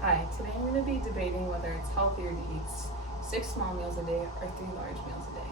Hi, today I'm going to be debating whether it's healthier to eat 6 small meals a day or 3 large meals a day.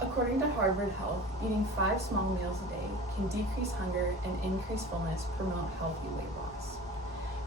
According to Harvard Health, eating 5 small meals a day can decrease hunger and increase fullness, promote healthy weight loss.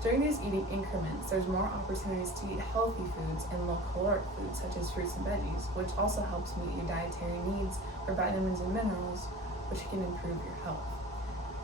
During these eating increments, there's more opportunities to eat healthy foods and low caloric foods such as fruits and veggies, which also helps meet your dietary needs for vitamins and minerals, which can improve your health.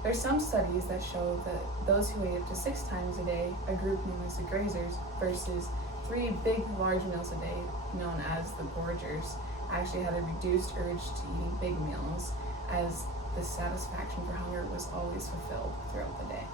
There's some studies that show that those who ate up to 6 times a day, a group known as the grazers, versus 3 large meals a day, known as the gorgers, actually had a reduced urge to eating big meals, as the satisfaction for hunger was always fulfilled throughout the day.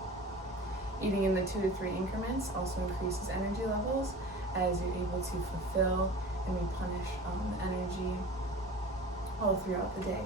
Eating in the 2 to 3 increments also increases energy levels, as you're able to fulfill and replenish the energy all throughout the day.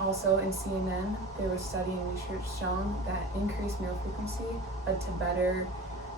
Also in CNN, there was study and research shown that increased meal frequency led to better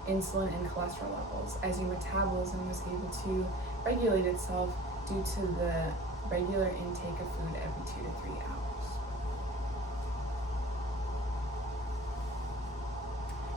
insulin and cholesterol levels, as your metabolism was able to regulate itself due to the regular intake of food every 2 to 3 hours.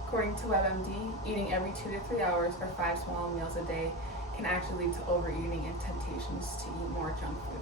According to WebMD, eating every 2 to 3 hours or 5 small meals a day can actually lead to overeating and temptations to eat more junk food.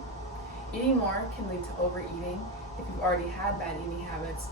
Eating more can lead to overeating if you've already had bad eating habits,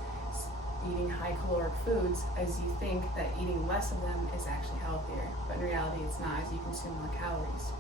eating high caloric foods, as you think that eating less of them is actually healthier, but in reality it's not, as you consume more calories.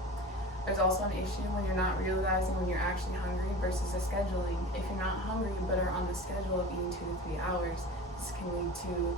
There's also an issue when you're not realizing when you're actually hungry versus the scheduling. If you're not hungry but are on the schedule of eating 2 to 3 hours, this can lead to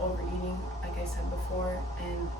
overeating, like I said before, and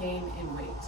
gain in weight.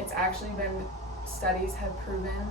It's actually been studies have proven,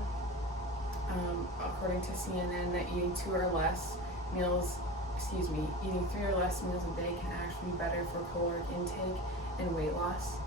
according to CNN, that eating 3 or less meals a day can actually be better for caloric intake and weight loss.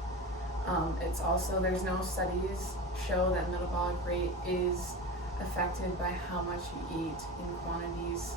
There's no studies show that metabolic rate is affected by how much you eat in quantities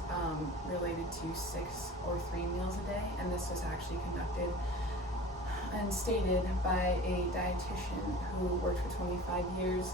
related to 6 or 3 meals a day, and this was actually conducted and stated by a dietitian who worked for 25 years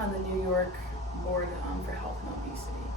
on the New York Board for Health and Obesity.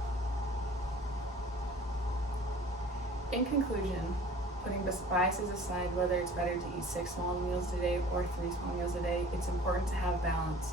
In conclusion, putting biases aside, whether it's better to eat 6 small meals a day or 3 small meals a day, it's important to have balance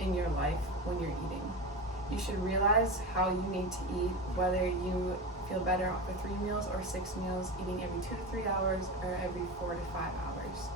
in your life when you're eating. You should realize how you need to eat, whether you feel better after 3 meals or 6 meals, eating every 2 to 3 hours or every 4 to 5 hours.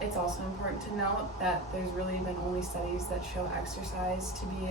It's also important to note that there's really been only studies that show exercise to be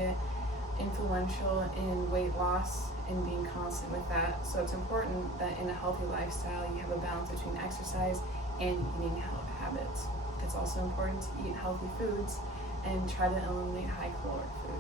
influential in weight loss and being constant with that. So it's important that in a healthy lifestyle you have a balance between exercise and eating habits. It's also important to eat healthy foods and try to eliminate high caloric foods.